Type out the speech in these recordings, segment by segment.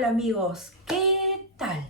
Hola amigos, ¿qué tal?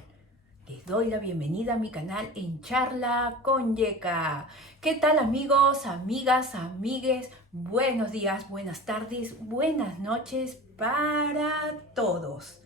Les doy la bienvenida a mi canal en Charla con Yeka. ¿Qué tal amigos, amigas, amigues? Buenos días, buenas tardes, buenas noches para todos.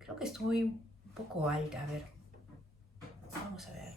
Creo que estoy un poco alta, a ver. Vamos a ver.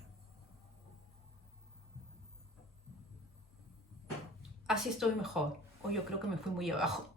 Así estoy mejor. O yo creo que me fui muy abajo.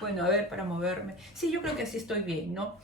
Bueno, a ver, para moverme. Sí, yo creo que así estoy bien, ¿no?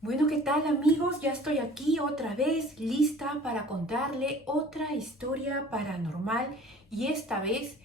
Bueno, ¿qué tal amigos? Ya estoy aquí otra vez lista para contarle otra historia paranormal y esta vez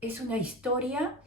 es una historia,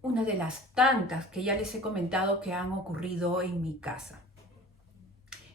una de las tantas que ya les he comentado que han ocurrido en mi casa.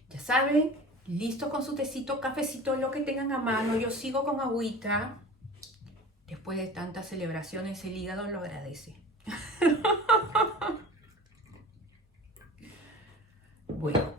Ya saben, listo con su tecito, cafecito, lo que tengan a mano, yo sigo con agüita. Después de tantas celebraciones el hígado lo agradece. Bueno,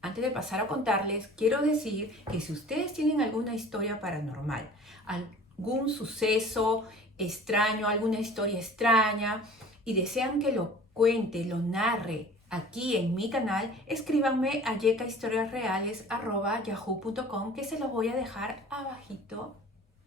antes de pasar a contarles, quiero decir que si ustedes tienen alguna historia paranormal, algún suceso extraño, alguna historia extraña y desean que lo cuente, lo narre aquí en mi canal, escríbanme a yekahistoriasreales@yahoo.com que se los voy a dejar abajito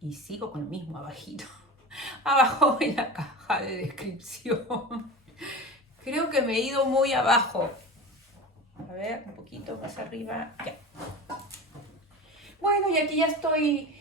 y sigo con lo mismo abajito, abajo en la caja de descripción. Creo que me he ido muy abajo. A ver, un poquito más arriba. Ya. Bueno, y aquí ya estoy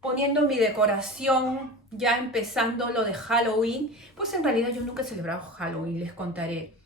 poniendo mi decoración, ya empezando lo de Halloween. Pues en realidad yo nunca he celebrado Halloween, les contaré.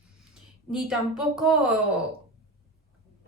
Ni tampoco,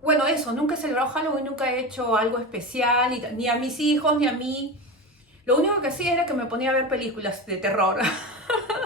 bueno, eso, nunca he celebrado Halloween, nunca he hecho algo especial, ni a mis hijos, ni a mí. Lo único que hacía era que me ponía a ver películas de terror,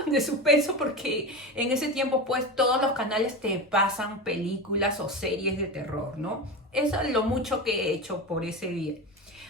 de suspenso, porque en ese tiempo pues todos los canales te pasan películas o series de terror, ¿no? Eso es lo mucho que he hecho por ese día.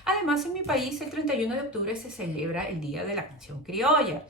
Además, en mi país el 31 de octubre se celebra el Día de la Canción Criolla,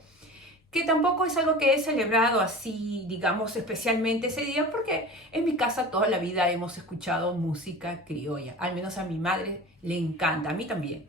que tampoco es algo que he celebrado así, digamos, especialmente ese día, porque en mi casa toda la vida hemos escuchado música criolla. Al menos a mi madre le encanta, a mí también.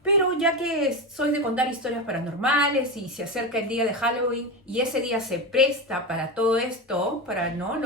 Pero ya que soy de contar historias paranormales y se acerca el día de Halloween y ese día se presta para todo esto, para ¿no?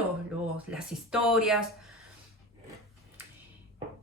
las historias,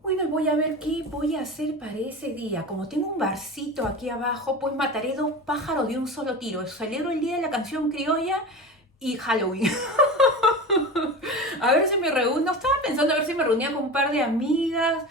bueno, voy a ver qué voy a hacer para ese día. Como tengo un barcito aquí abajo, pues mataré dos pájaros de un solo tiro. Celebro el día de la canción criolla y Halloween. A ver si me reúno. Estaba pensando a ver si me reunía con un par de amigas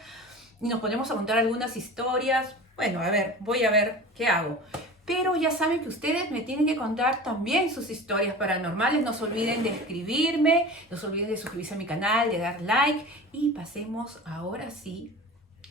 y nos ponemos a contar algunas historias. Bueno, a ver, voy a ver qué hago. Pero ya saben que ustedes me tienen que contar también sus historias paranormales. No se olviden de escribirme, no se olviden de suscribirse a mi canal, de dar like. Y pasemos ahora sí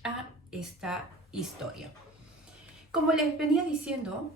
a esta historia. Como les venía diciendo,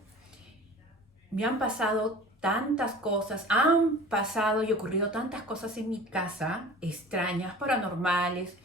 me han pasado tantas cosas, han pasado y ocurrido tantas cosas en mi casa, extrañas, paranormales.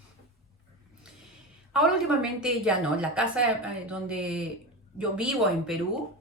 Ahora últimamente ya no, la casa donde yo vivo en Perú,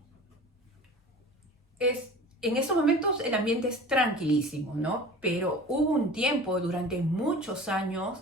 en estos momentos el ambiente es tranquilísimo, ¿no? Pero hubo un tiempo durante muchos años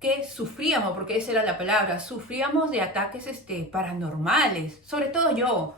que sufríamos, porque esa era la palabra, sufríamos de ataques paranormales, sobre todo yo.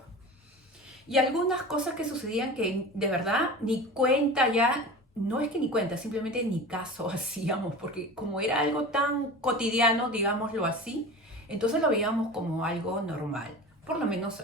Y algunas cosas que sucedían que de verdad ni cuenta ya, no es que ni cuenta, simplemente ni caso hacíamos, porque como era algo tan cotidiano, digámoslo así, entonces lo veíamos como algo normal, por lo menos,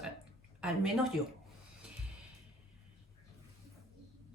al menos yo.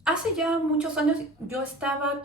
Hace ya muchos años yo estaba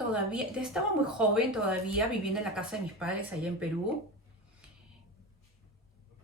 muy joven todavía viviendo en la casa de mis padres allá en Perú.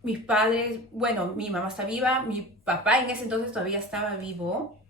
Mis padres, bueno, mi mamá está viva, mi papá en ese entonces todavía estaba vivo.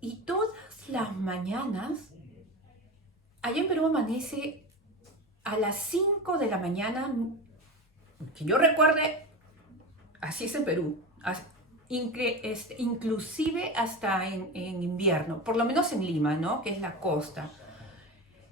Y todas las mañanas, allá en Perú amanece a las 5 de la mañana, que yo recuerde, así es en Perú, inclusive hasta en invierno, por lo menos en Lima, ¿no? Que es la costa.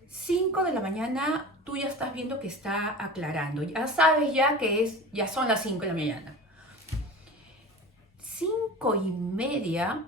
5 de la mañana tú ya estás viendo que está aclarando, ya sabes ya que ya son las 5 de la mañana. 5:30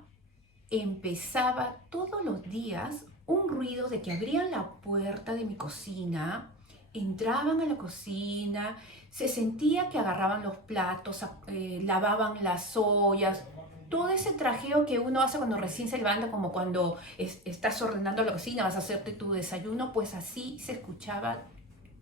empezaba todos los días un ruido de que abrían la puerta de mi cocina, entraban a la cocina, se sentía que agarraban los platos, lavaban las ollas. todo ese trajeo que uno hace cuando recién se levanta, como cuando estás ordenando la cocina, vas a hacerte tu desayuno, pues así se escuchaba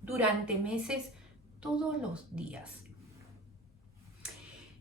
durante meses, todos los días.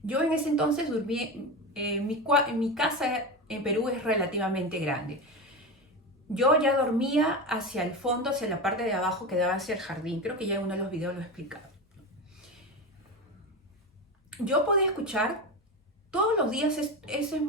Yo en ese entonces dormí, mi casa en Perú es relativamente grande. Yo ya dormía hacia el fondo, hacia la parte de abajo que daba hacia el jardín. Creo que ya en uno de los videos lo he explicado. Yo podía escuchar todos los días esos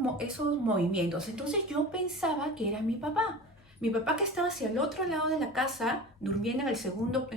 movimientos. Entonces yo pensaba que era mi papá. Mi papá que estaba hacia el otro lado de la casa, durmiendo en el segundo,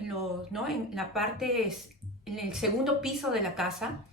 ¿no? En la parte, en el segundo piso de la casa.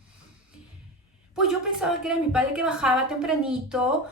Pues yo pensaba que era mi padre que bajaba tempranito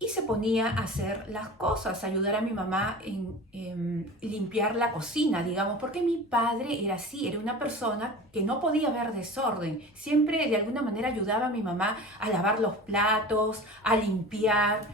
y se ponía a hacer las cosas, a ayudar a mi mamá en limpiar la cocina, digamos, porque mi padre era así, era una persona que no podía ver desorden. Siempre de alguna manera ayudaba a mi mamá a lavar los platos, a limpiar.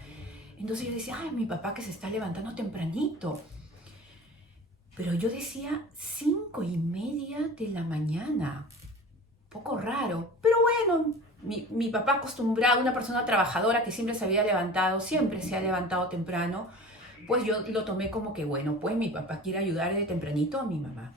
Entonces yo decía, ay, mi papá que se está levantando tempranito. Pero yo decía 5:30 de la mañana. Poco raro, pero bueno, mi papá acostumbrado, una persona trabajadora que siempre se había levantado, siempre se ha levantado temprano, pues yo lo tomé como que bueno, pues mi papá quiere ayudar de tempranito a mi mamá.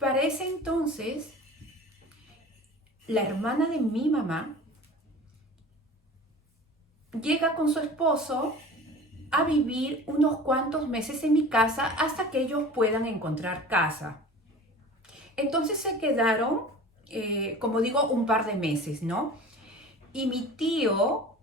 Para ese entonces, la hermana de mi mamá llega con su esposo a vivir unos cuantos meses en mi casa hasta que ellos puedan encontrar casa. Entonces se quedaron, como digo, un par de meses, ¿no? Y mi tío,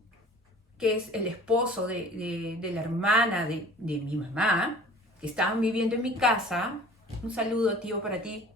que es el esposo de la hermana de mi mamá, que estaban viviendo en mi casa, un saludo, tío, para ti,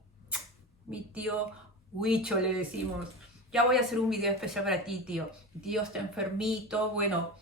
mi tío Huicho le decimos. Ya voy a hacer un video especial para ti, tío. Mi tío está enfermito, bueno,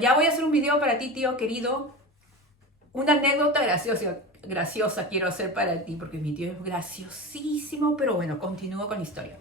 ya voy a hacer un video para ti, tío querido. Una anécdota graciosa quiero hacer para ti, porque mi tío es graciosísimo, pero bueno, continúo con la historia.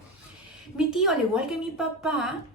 Mi tío, al igual que mi papá,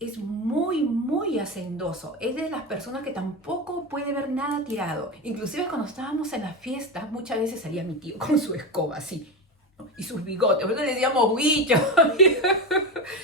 es muy, muy hacendoso. Es de las personas que tampoco puede ver nada tirado. Inclusive cuando estábamos en las fiestas, muchas veces salía mi tío con su escoba así, ¿no? Y sus bigotes. Nosotros le decíamos huicho.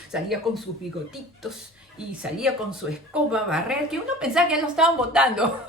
Salía con sus bigotitos y salía con su escoba a barrer, que uno pensaba que ya lo estaban botando.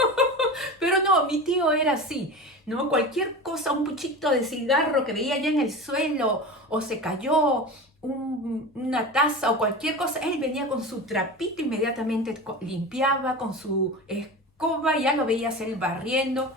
Pero no, mi tío era así, ¿no? Cualquier cosa, un puchito de cigarro que veía allá en el suelo o se cayó una taza o cualquier cosa, él venía con su trapito, inmediatamente limpiaba con su escoba, ya lo veías él barriendo.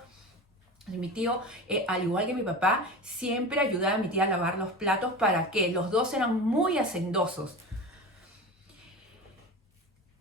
Mi tío, al igual que mi papá, siempre ayudaba a mi tía a lavar los platos. ¿Para qué? Los dos eran muy hacendosos.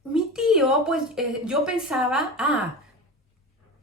Mi tío, pues yo pensaba,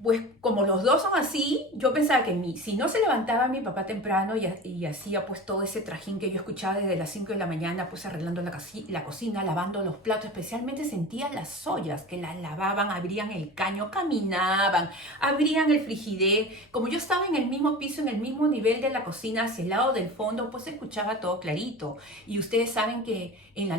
pues como los dos son así, yo pensaba que si no se levantaba mi papá temprano y hacía pues todo ese trajín que yo escuchaba desde las 5 de la mañana, pues arreglando la cocina, lavando los platos, especialmente sentía las ollas que las lavaban, abrían el caño, caminaban, abrían el frigider. Como yo estaba en el mismo piso, en el mismo nivel de la cocina, hacia el lado del fondo, pues se escuchaba todo clarito. Y ustedes saben que en la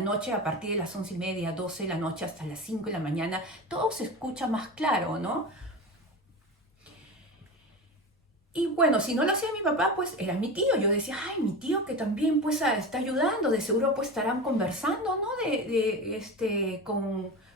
noche, a partir de las 11:30, 12 de la noche hasta las 5 de la mañana, todo se escucha más claro, ¿no? Y bueno, si no lo hacía mi papá, pues era mi tío. Yo decía, ay, mi tío que también pues está ayudando, de seguro pues estarán conversando, ¿no?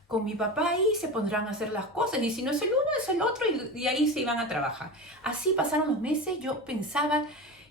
Con mi papá y se pondrán a hacer las cosas. Y si no es el uno, es el otro y ahí se iban a trabajar. Así pasaron los meses, yo pensaba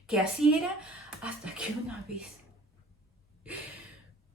que así era, hasta que una vez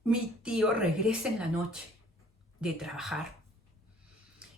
mi tío regresa en la noche de trabajar.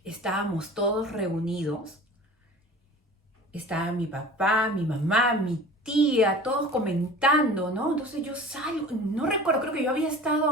Estábamos todos reunidos. Estaba mi papá, mi mamá, mi tía, todos comentando, ¿no? Entonces yo salgo, no recuerdo, creo que yo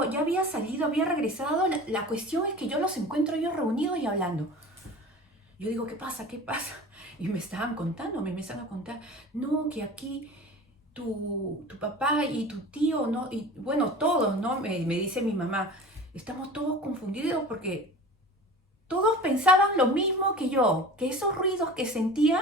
ya había salido, había regresado. La cuestión es que yo los encuentro ellos reunidos y hablando. Yo digo, ¿qué pasa? ¿Qué pasa? Y me estaban contando, me empiezan a contar, no, que aquí tu papá y tu tío, ¿no? Y bueno, todos, ¿no? Me dice mi mamá, estamos todos confundidos porque todos pensaban lo mismo que yo, que esos ruidos que sentía,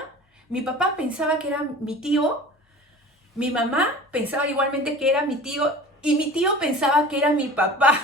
mi papá pensaba que era mi tío, mi mamá pensaba igualmente que era mi tío y mi tío pensaba que era mi papá.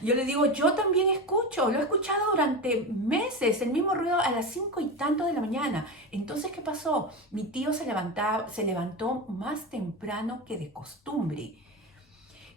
Yo le digo, yo también escucho, lo he escuchado durante meses, el mismo ruido a las 5:00 de la mañana. Entonces, ¿qué pasó? Mi tío se levantó más temprano que de costumbre.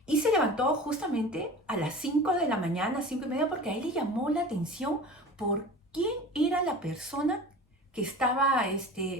Y se levantó justamente a las 5 de la mañana, 5:30, porque a él le llamó la atención por quién era la persona que estaba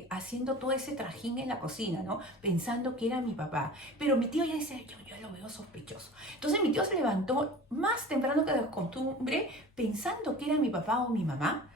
haciendo todo ese trajín en la cocina, ¿no? Pensando que era mi papá. Pero mi tío ya decía, yo ya lo veo sospechoso. Entonces mi tío se levantó más temprano que de costumbre, pensando que era mi papá o mi mamá.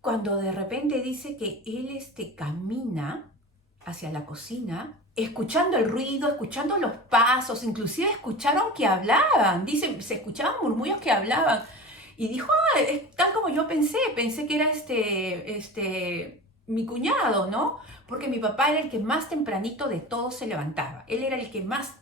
Cuando de repente dice que él camina hacia la cocina, escuchando el ruido, escuchando los pasos, inclusive escucharon que hablaban, dice, se escuchaban murmullos que hablaban. Y dijo, es tal como yo pensé que era mi cuñado, ¿no? Porque mi papá era el que más tempranito de todos se levantaba. Él era el que más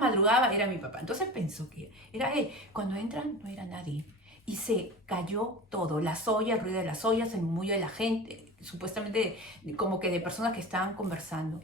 madrugaba, era mi papá. Entonces pensó que era él. Cuando entran, no era nadie. Y se cayó todo, las ollas, el ruido de las ollas, el murmullo de la gente, supuestamente como que de personas que estaban conversando.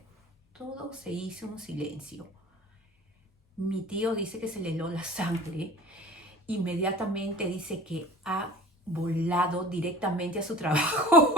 Todo se hizo un silencio. Mi tío dice que se le heló la sangre. Inmediatamente dice que ha volado directamente a su trabajo.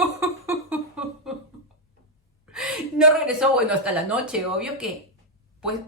No regresó, bueno, hasta la noche. Obvio que, pues,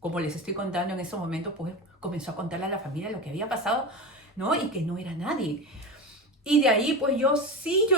como les estoy contando en ese momento, pues comenzó a contarle a la familia lo que había pasado, ¿no? Y que no era nadie. Y de ahí, pues yo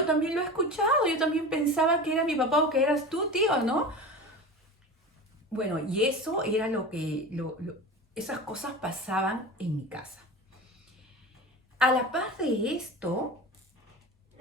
también lo he escuchado. Yo también pensaba que era mi papá o que eras tú, tío, ¿no? Bueno, y eso era esas cosas pasaban en mi casa. A la par de esto,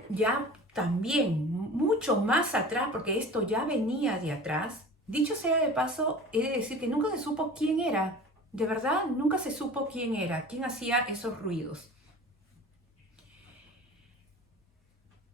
ya también mucho más atrás, porque esto ya venía de atrás, dicho sea de paso, he de decir que nunca se supo quién era. De verdad, nunca se supo quién era, quién hacía esos ruidos.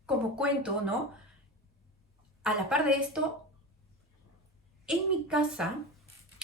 Como cuento, ¿no? A la par de esto, en mi casa,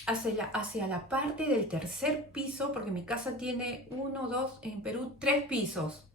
hacia la parte del tercer piso, porque mi casa tiene uno, dos, en Perú, tres pisos,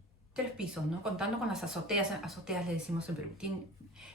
¿no? Contando con las azoteas le decimos en Perú.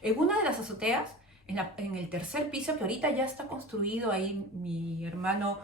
En una de las azoteas, en el tercer piso, que ahorita ya está construido ahí mi hermano,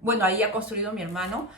bueno, ahí ha construido mi hermano.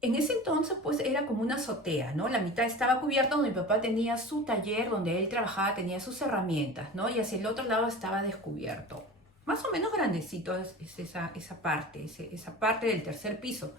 En ese entonces, pues era como una azotea, ¿no? La mitad estaba cubierta donde mi papá tenía su taller, donde él trabajaba, tenía sus herramientas, ¿no? Y hacia el otro lado estaba descubierto. Más o menos grandecito es esa parte, esa parte del tercer piso.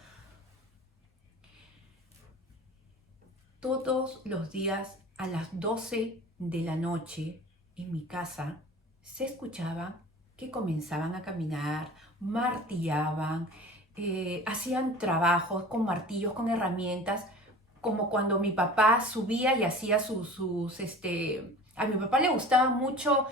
Todos los días a las 12 de la noche en mi casa se escuchaba que comenzaban a caminar, martillaban, hacían trabajos con martillos, con herramientas, como cuando mi papá subía y hacía a mi papá le gustaba mucho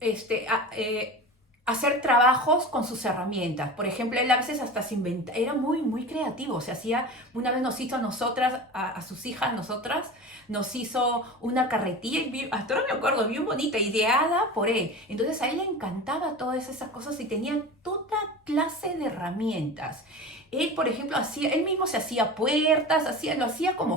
este, a- eh, hacer trabajos con sus herramientas. Por ejemplo, él a veces hasta se inventaba, era muy, muy creativo. Se hacía, una vez nos hizo a nosotras, a sus hijas, nosotras, nos hizo una carretilla, y hasta ahora me acuerdo, bien bonita, ideada por él. Entonces a él le encantaba todas esas cosas y tenía toda clase de herramientas. Él, por ejemplo, él mismo se hacía puertas, lo hacía como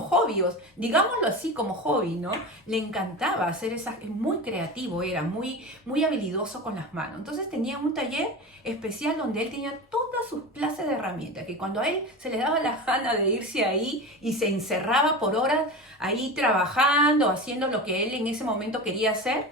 hobby, digámoslo así, como hobby, ¿no? Le encantaba hacer es muy creativo, era muy, muy habilidoso con las manos. Entonces tenía un taller especial donde él tenía todas sus clases de herramientas, que cuando a él se le daba la gana de irse ahí y se encerraba por horas ahí trabajando, haciendo lo que él en ese momento quería hacer.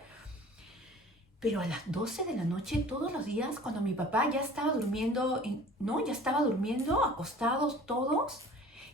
Pero a las 12 de la noche, todos los días, cuando mi papá ya estaba durmiendo, ¿no? Ya estaba durmiendo, acostados todos.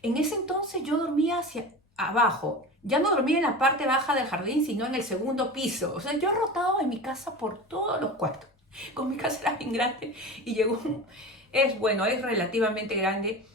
En ese entonces yo dormía hacia abajo. Ya no dormía en la parte baja del jardín, sino en el segundo piso. O sea, yo rotaba en mi casa por todos los cuartos. Con mi casa era bien grande y es relativamente grande.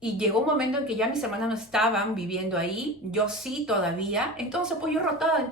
Y llegó un momento en que ya mis hermanas no estaban viviendo ahí, yo sí todavía. Entonces, pues yo rotaba en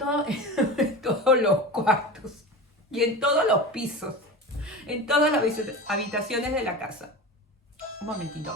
todos los cuartos y en todos los pisos, en todas las habitaciones de la casa. Un momentito.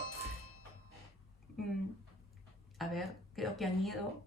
A ver, creo que han ido.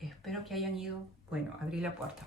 Espero que hayan ido. Bueno, abrí la puerta.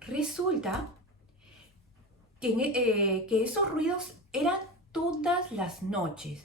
Resulta que esos ruidos eran todas las noches.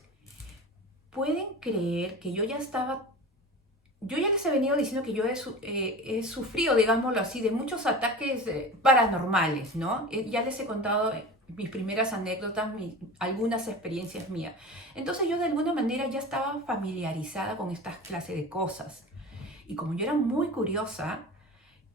Pueden creer que yo ya les he venido diciendo que yo he sufrido, digámoslo así, de muchos ataques paranormales, ¿no? Ya les he contado mis primeras anécdotas, algunas experiencias mías. Entonces yo de alguna manera ya estaba familiarizada con estas clases de cosas. Y como yo era muy curiosa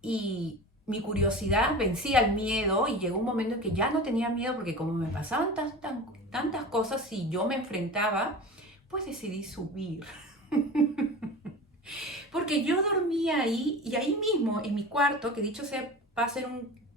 y mi curiosidad vencía el miedo y llegó un momento en que ya no tenía miedo porque como me pasaban tantas cosas y yo me enfrentaba, pues decidí subir. Porque yo dormía ahí y ahí mismo, en mi cuarto, que dicho sea paso,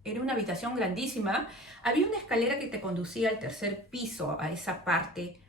era una habitación grandísima, había una escalera que te conducía al tercer piso, a esa parte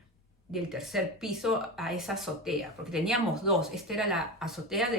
del tercer piso, a esa azotea, porque teníamos dos. Esta era la azotea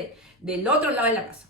del otro lado de la casa.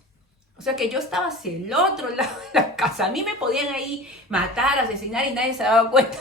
O sea que yo estaba hacia el otro lado de la casa. A mí me podían ahí matar, asesinar y nadie se daba cuenta.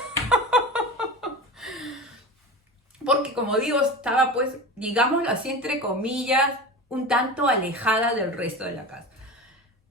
Porque como digo, estaba pues, digámoslo así, entre comillas, un tanto alejada del resto de la casa.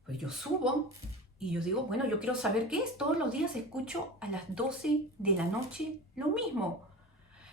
Pues yo subo y yo digo, bueno, yo quiero saber qué es. Todos los días escucho a las 12 de la noche lo mismo.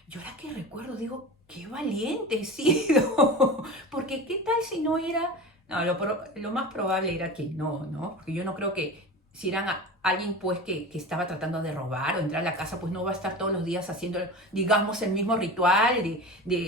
Yo ahora que recuerdo digo, qué valiente he sido. Porque qué tal si no era... No, lo más probable era que no, ¿no? Porque yo no creo que si eran alguien pues que estaba tratando de robar o entrar a la casa, pues no va a estar todos los días haciendo, digamos, el mismo ritual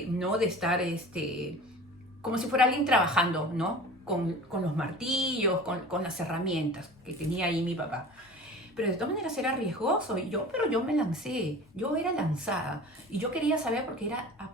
¿no? De estar como si fuera alguien trabajando, ¿no? Con los martillos, con las herramientas que tenía ahí mi papá. Pero de todas maneras era riesgoso, pero yo me lancé, yo era lanzada. Y yo quería saber porque era a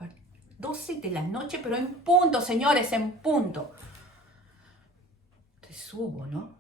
12 de la noche, pero en punto, señores, en punto. Entonces subo, ¿no?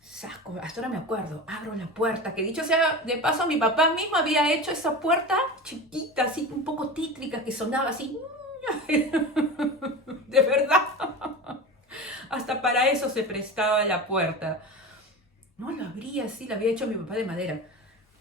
Saco, hasta ahora me acuerdo, abro la puerta, que dicho sea de paso, mi papá mismo había hecho esa puerta chiquita, así un poco títrica, que sonaba así. De verdad. Hasta para eso se prestaba la puerta. No la abría así, la había hecho mi papá de madera.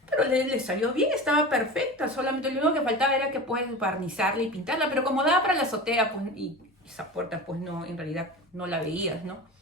Pero le salió bien, estaba perfecta. Solamente lo único que faltaba era que puedes barnizarla y pintarla. Pero como daba para la azotea, pues, y esa puerta, pues no, en realidad no la veías, ¿no?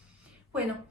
Bueno,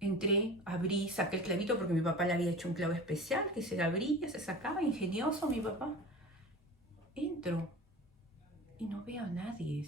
entré, abrí, saqué el clavito porque mi papá le había hecho un clavo especial que se le abría, se sacaba, ingenioso mi papá. Entro y no veo a nadie.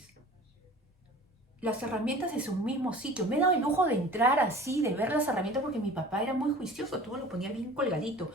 Las herramientas en su mismo sitio. Me he dado el lujo de entrar así, de ver las herramientas porque mi papá era muy juicioso, todo lo ponía bien colgadito.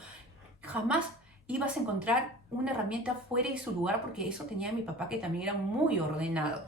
Jamás ibas a encontrar una herramienta fuera de su lugar porque eso tenía mi papá que también era muy ordenado.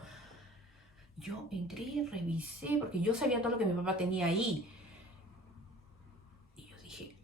Yo entré y revisé porque yo sabía todo lo que mi papá tenía ahí. Y yo dije,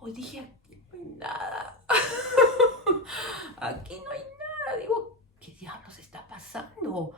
hoy dije, aquí no hay nada. Aquí no hay nada. Digo, ¿qué diablos está pasando?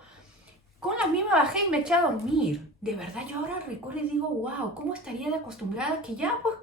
Con la misma bajé y me eché a dormir. De verdad, yo ahora recuerdo y digo, wow, ¿cómo estaría de acostumbrada que ya pues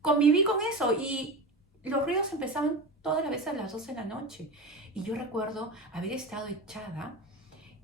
conviví con eso? Y los ruidos empezaban todas las veces a las 12 de la noche. Y yo recuerdo haber estado echada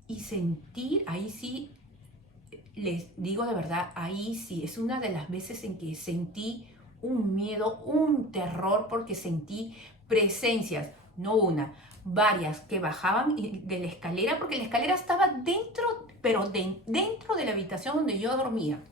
y sentir, ahí sí, les digo de verdad, ahí sí, es una de las veces en que sentí un miedo, un terror, porque sentí presencias, no una, varias que bajaban de la escalera, porque la escalera estaba dentro, pero dentro de la habitación donde yo dormía.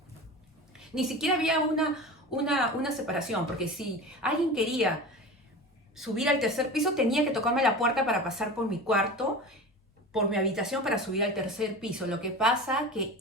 Ni siquiera había una separación, porque si alguien quería subir al tercer piso, tenía que tocarme la puerta para pasar por mi cuarto, por mi habitación, para subir al tercer piso. Lo que pasa que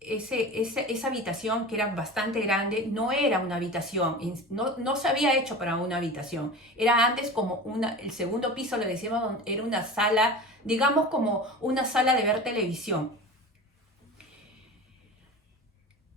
esa habitación, que era bastante grande, no era una habitación, no se había hecho para una habitación. Era antes como el segundo piso, le decíamos, era una sala, digamos como una sala de ver televisión.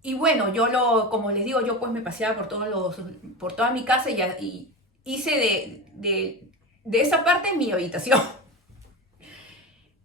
Y bueno, como les digo, yo pues me paseaba por toda mi casa y hice de esa parte mi habitación.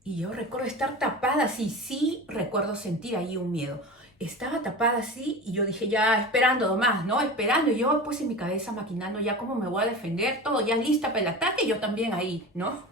Y yo recuerdo estar tapada así, sí recuerdo sentir ahí un miedo. Estaba tapada así y yo dije ya esperando nomás, ¿no? Esperando. Y yo pues en mi cabeza maquinando ya cómo me voy a defender, todo ya lista para el ataque, yo también ahí, ¿no?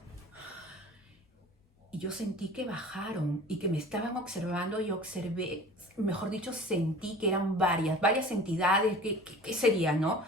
Y yo sentí que bajaron y que me estaban observando y observé, mejor dicho, sentí que eran varias entidades, ¿qué sería, no?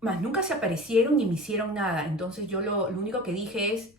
Más nunca se aparecieron ni me hicieron nada. Entonces yo lo único que dije es,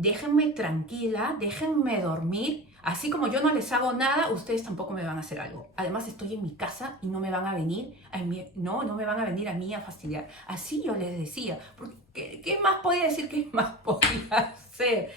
déjenme tranquila, déjenme dormir. Así como yo no les hago nada, ustedes tampoco me van a hacer algo. Además estoy en mi casa y no me van a venir no me van a venir a mí a fastidiar. Así yo les decía. Porque, ¿qué más podía decir? ¿Qué más podía hacer?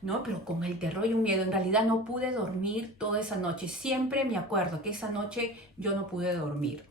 No, pero con el terror y un miedo. En realidad no pude dormir toda esa noche. Siempre me acuerdo que esa noche yo no pude dormir.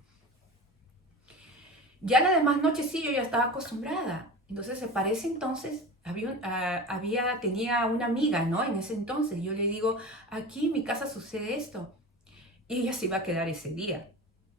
Ya la demás noche sí, yo ya estaba acostumbrada. Entonces, para ese entonces, tenía una amiga, ¿no? En ese entonces, yo le digo, aquí en mi casa sucede esto. Y ella se iba a quedar ese día.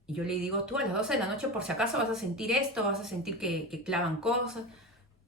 Y yo le digo, tú a las 12 de la noche por si acaso vas a sentir esto, vas a sentir que clavan cosas.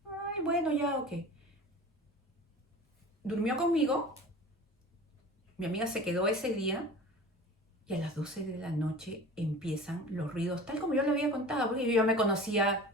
Ay, bueno, ya, ok. Durmió conmigo, mi amiga se quedó ese día y a las 12 de la noche empiezan los ruidos, tal como yo le había contado, porque yo ya me conocía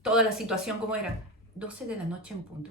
toda la situación como era. 12 de la noche en punto.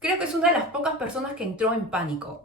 Creo que es una de las pocas personas que entró en pánico.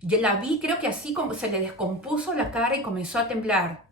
Yo la vi, creo que así como se le descompuso la cara y comenzó a temblar.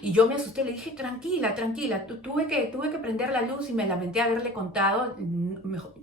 Y yo me asusté, le dije, tranquila, tranquila, tuve que prender la luz y me lamenté haberle contado.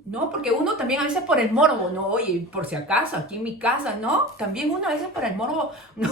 No, porque uno también a veces por el morbo, no, oye, por si acaso, aquí en mi casa, ¿no? También uno a veces por el morbo, no,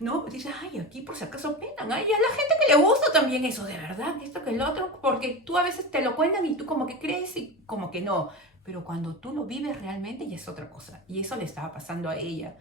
no, dice, ay, aquí por si acaso penan, ay, a la gente que le gusta también eso, de verdad, que esto, que el otro, porque tú a veces te lo cuentan y tú como que crees y como que no, pero cuando tú lo vives realmente ya es otra cosa, y eso le estaba pasando a ella.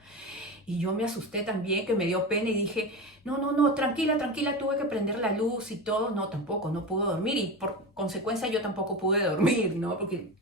Y yo me asusté también, que me dio pena y dije, no, no, no, tranquila, tranquila, tuve que prender la luz y todo. No, tampoco, no pudo dormir y por consecuencia yo tampoco pude dormir, ¿no? Porque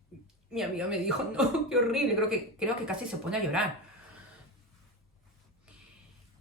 mi amiga me dijo, no, qué horrible, creo que casi se pone a llorar.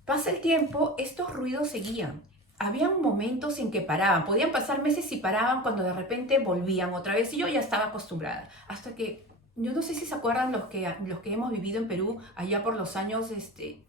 Pasa el tiempo, estos ruidos seguían. Habían momentos en que paraban, podían pasar meses y paraban cuando de repente volvían otra vez y yo ya estaba acostumbrada. Hasta que, yo no sé si se acuerdan los que hemos vivido en Perú allá por los años,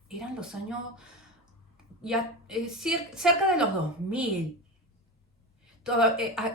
eran los años ya cerca de los 2000.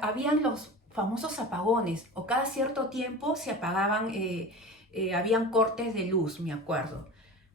Habían los famosos apagones o cada cierto tiempo se apagaban, habían cortes de luz, me acuerdo.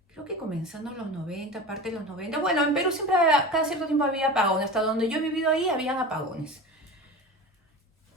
Creo que comenzando en los 90, parte de los 90. Bueno, en Perú siempre cada cierto tiempo había apagones. Hasta donde yo he vivido ahí habían apagones.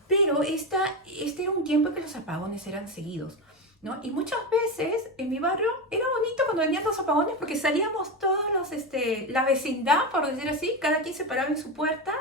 Pero este era un tiempo en que los apagones eran seguidos, ¿no? Y muchas veces en mi barrio era bonito cuando venían los apagones porque salíamos todos la vecindad, por decir así, cada quien se paraba en su puerta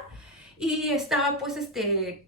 y estaba pues,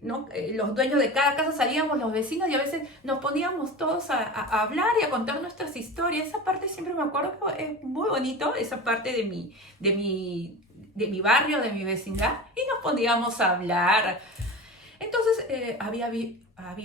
¿no? Los dueños de cada casa salíamos, los vecinos, y a veces nos poníamos todos a hablar y a contar nuestras historias. Esa parte siempre me acuerdo que es muy bonito, esa parte de mi barrio, de mi vecindad, y nos poníamos a hablar. Entonces había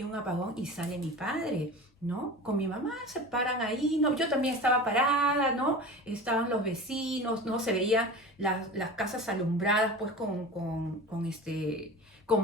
un apagón y sale mi padre, ¿no? Con mi mamá se paran ahí, ¿no? Yo también estaba parada, ¿no? Estaban los vecinos, ¿no? Se veían las casas alumbradas pues con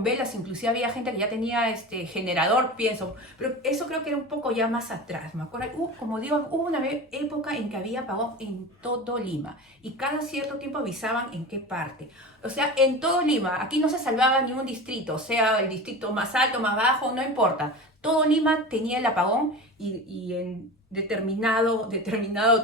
velas, inclusive había gente que ya tenía generador, pienso, pero eso creo que era un poco ya más atrás, me acuerdo, como digo, hubo una época en que había apagón en todo Lima y cada cierto tiempo avisaban en qué parte. O sea, en todo Lima, aquí no se salvaba ni un distrito, sea el distrito más alto, más bajo, no importa. Todo Lima tenía el apagón y en determinado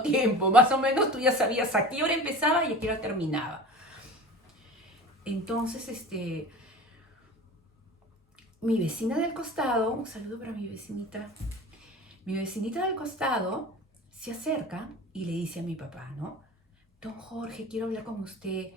tiempo, más o menos tú ya sabías a qué hora empezaba y a qué hora terminaba. Entonces, mi vecina del costado, un saludo para mi vecinita del costado se acerca y le dice a mi papá, ¿no? Don Jorge, quiero hablar con usted.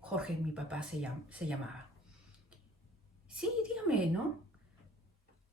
Jorge, mi papá se llamaba. Sí, dígame, ¿no?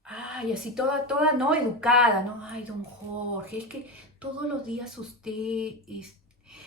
Ay, así toda, no educada, ¿no? Ay, don Jorge, es que todos los días usted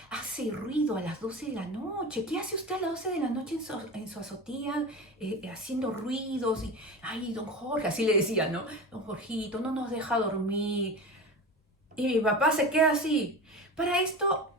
hace ruido a las 12 de la noche. ¿Qué hace usted a las 12 de la noche en su azotea haciendo ruidos? Y, ay, don Jorge, así le decía, ¿no? Don Jorgito, no nos deja dormir. Y mi papá se queda así. Para esto,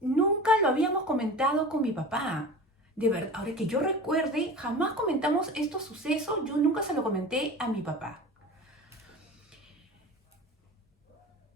nunca lo habíamos comentado con mi papá. De verdad, ahora que yo recuerde, jamás comentamos estos sucesos, yo nunca se lo comenté a mi papá.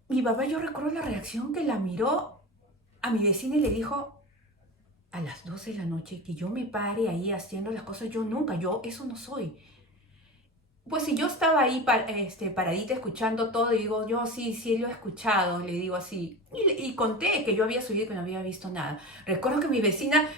Mi papá, yo recuerdo la reacción que la miró a mi vecina y le dijo, a las 12 de la noche, que yo me pare ahí haciendo las cosas, yo nunca, yo eso no soy. Pues si yo estaba ahí paradita escuchando todo, y digo, yo sí, sí lo he escuchado, le digo así. Y conté que yo había subido y que no había visto nada. Yo recuerdo que mi vecina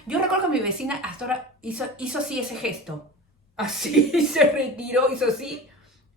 hasta ahora hizo así ese gesto. Así, se retiró, hizo así.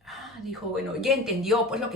Ah, dijo, bueno, ya entendió pues lo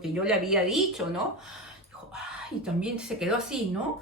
que yo le había dicho, ¿no? Dijo, ay, y también se quedó así, ¿no?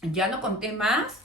Ya no conté más.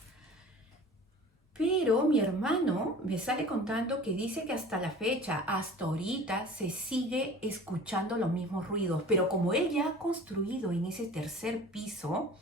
Pero mi hermano me sale contando que dice que hasta la fecha, hasta ahorita, se sigue escuchando los mismos ruidos. Pero como él ya ha construido en ese tercer piso,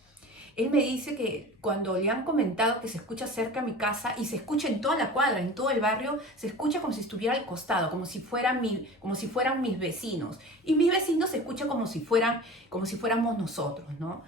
Él me dice que cuando le han comentado que se escucha cerca a mi casa y se escucha en toda la cuadra, en todo el barrio, se escucha como si estuviera al costado, como si fueran mis vecinos. Y mis vecinos se escucha como si fuéramos nosotros, ¿no?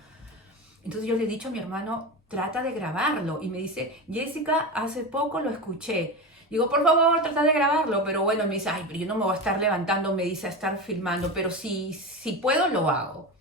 Entonces yo le he dicho a mi hermano, trata de grabarlo. Y me dice, Jessica, hace poco lo escuché. Digo, por favor, trata de grabarlo. Pero bueno, me dice, ay, pero yo no me voy a estar levantando, me dice, a estar filmando. Pero si puedo, lo hago.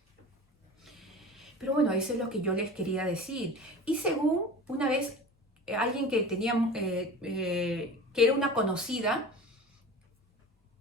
Pero bueno, eso es lo que yo les quería decir. Y según una vez, alguien que tenía, que era una conocida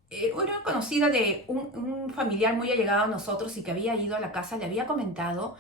de un familiar muy allegado a nosotros y que había ido a la casa, le había comentado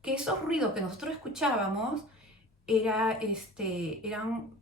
que esos ruidos que nosotros escuchábamos eran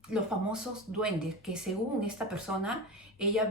los famosos duendes, que según esta persona, ella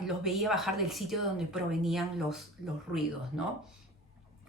los veía bajar del sitio donde provenían los ruidos, ¿no?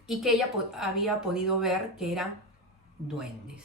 Y que ella había podido ver que eran duendes.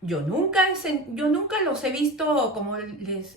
Yo nunca los he visto, como les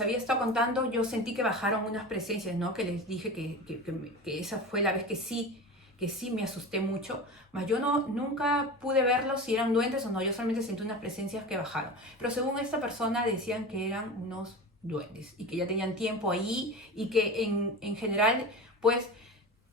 había estado contando. Yo sentí que bajaron unas presencias, ¿no? Que les dije que esa fue la vez que sí me asusté mucho. Mas yo nunca pude verlos si eran duendes o no. Yo solamente sentí unas presencias que bajaron. Pero según esta persona decían que eran unos duendes y que ya tenían tiempo ahí y que en general, pues,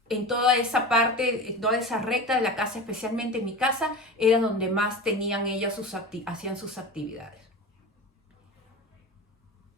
en toda esa parte, en toda esa recta de la casa, especialmente en mi casa, era donde más tenían ellas hacían sus actividades.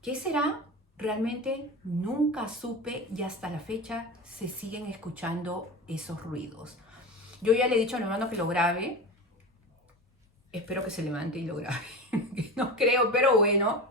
¿Qué será? Realmente nunca supe y hasta la fecha se siguen escuchando esos ruidos. Yo ya le he dicho a mi hermano que lo grabe. Espero que se levante y lo grabe. No creo, pero bueno.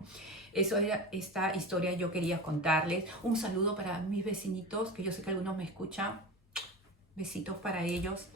Eso era esta historia yo quería contarles. Un saludo para mis vecinitos, que yo sé que algunos me escuchan. Besitos para ellos.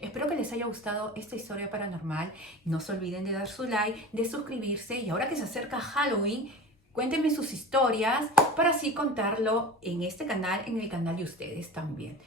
Espero que les haya gustado esta historia paranormal. No se olviden de dar su like, de suscribirse. Y ahora que se acerca Halloween, cuéntenme sus historias para así contarlo en este canal, en el canal de ustedes también.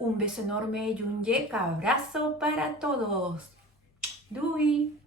Un beso enorme y un abrazo para todos. Doei!